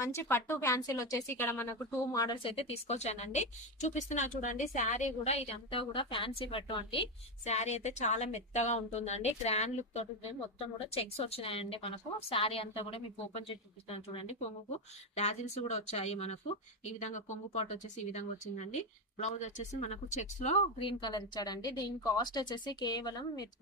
మంచి పట్టు ఫ్యాన్సీలు వచ్చేసి ఇక్కడ మనకు 2 మోడల్స్ అయితే తీసుకొచ్చానండి. చూపిస్తున్నా చూడండి. శారీ కూడా ఇదంతా కూడా ఫ్యాన్సీ పట్టు అండి. శారీ అయితే చాలా మెత్తగా ఉంటుందండి. గ్రాండ్ లుక్ తోటి మొత్తం కూడా చెక్స్ వచ్చినాయండి మనకు. శారీ అంతా కూడా మీకు ఓపెన్ చేసి చూపిస్తాను చూడండి. కొంగుకు డాజిల్స్ కూడా వచ్చాయి మనకు. ఈ విధంగా కొంగు పాటు వచ్చేసి ఈ విధంగా వచ్చిందండి. బ్లౌజ్ వచ్చేసి మనకు చెక్స్ లో గ్రీన్ కలర్ ఇచ్చాడండి. దీని కాస్ట్ వచ్చేసి కేవలం మీరు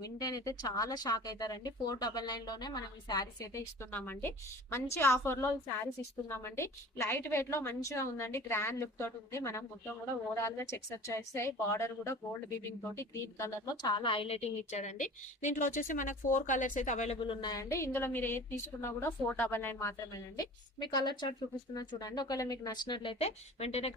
వింటేనైతే చాలా షాక్ అవుతారండి. 499 లోనే మనం ఈ శారీస్ అయితే ఇస్తున్నామండి. మంచి ఆఫర్ లో ఈ శారీస్ ఇస్తున్నామండి. లైట్ వెయిట్ లో మంచిగా ఉందండి. గ్రాండ్ లుక్ తోటి ఉంది. మనం మొత్తం కూడా ఓవరాల్ గా చెక్స్ వచ్చేసాయి. బార్డర్ కూడా గోల్డ్ బీబింగ్ తోటి గ్రీన్ కలర్ లో చాలా హైలైటింగ్ ఇచ్చాడండి. దీంట్లో వచ్చేసి మనకు 4 కలర్స్ అయితే అవైలబుల్ ఉన్నాయండి. ఇందులో మీరు ఏది తీసుకున్నా కూడా 499 మాత్రమేనండి. మీ కలర్ చార్ట్ చూపిస్తున్నా చూడండి. ఒకవేళ మీకు నచ్చినట్లయితే వెంటనే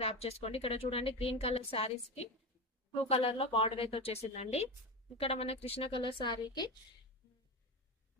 గ్రాప్ చేసుకోండి. ఇక్కడ చూడండి గ్రీన్ కలర్ శారీస్ కి బ్లూ కలర్ లో బార్డర్ అయితే వచ్చేసిందండి. ఇక్కడ మన కృష్ణ కలర్ శారీకి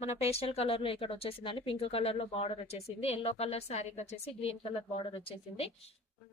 మన పేస్టల్ కలర్ లో ఇక్కడ వచ్చేసిందండి. పింక్ కలర్ లో బార్డర్ వచ్చేసింది. ఎల్లో కలర్ శారీకి వచ్చేసి గ్రీన్ కలర్ బార్డర్ వచ్చేసింది.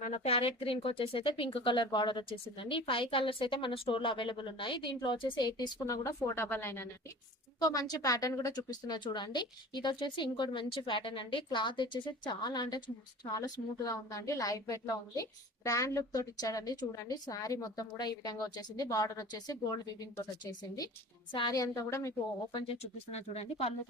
మన ప్యారెట్ గ్రీన్ కి వచ్చేసి అయితే పింక్ కలర్ బార్డర్ వచ్చేసిందండి. 5 కలర్స్ అయితే మన స్టోర్ లో అవైలబుల్ ఉన్నాయి. దీంట్లో వచ్చేసి 8 తీసుకున్నా కూడా 499 అండి. ఇంకో మంచి ప్యాటర్న్ కూడా చూపిస్తున్నా చూడండి. ఇది వచ్చేసి ఇంకోటి మంచి ప్యాటర్న్ అండి. క్లాత్ వచ్చేసి చాలా అంటే చాలా స్మూత్ గా ఉందండి. లైట్ వెయిట్ లో ఉంది. గ్రాండ్ లుక్ తోటి ఇచ్చాడండి. చూడండి శారీ మొత్తం కూడా ఈ విధంగా వచ్చేసింది. బార్డర్ వచ్చేసి గోల్డ్ వీవింగ్ తోటి వచ్చేసింది. శారీ అంతా కూడా మీకు ఓపెన్ చేసి చూపిస్తున్నా చూడండి. పళ్ళు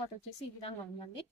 పాటు వచ్చేసి ఈ విధంగా ఉందండి.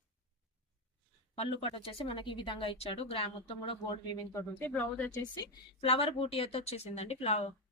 పళ్ళు పాటు వచ్చేసి మనకి ఈ విధంగా ఇచ్చాడు. గ్రామ్ మొత్తం కూడా గోల్డ్ వీవింగ్ తోటి ఉంది. బ్లౌజ్ వచ్చేసి ఫ్లవర్ బూటీ అయితే వచ్చేసిందండి.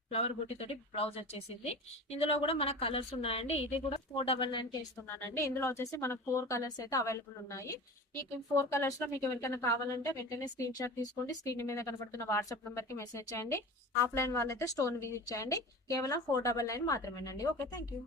ఫ్లవర్ బూటీ తోటి బ్లౌజ్ వచ్చేసింది. ఇందులో కూడా మనకు కలర్స్ ఉన్నాయండి. ఇది కూడా 499 కి ఇస్తున్నానండి. ఇందులో వచ్చేసి మనకు 4 కలర్స్ అయితే అవైలబుల్ ఉన్నాయి. ఈ 4 కలర్స్ లో మీకు ఎవరికైనా కావాలంటే వెంటనే స్క్రీన్ షాట్ తీసుకోండి. స్క్రీన్ మీద కనబడుతున్న వాట్సాప్ నెంబర్ కి మెసేజ్ చేయండి. ఆఫ్లైన్ వాళ్ళైతే స్టోర్ విజిట్ చేయండి. కేవలం 499 మాత్రమేనండి. Okay, thank you.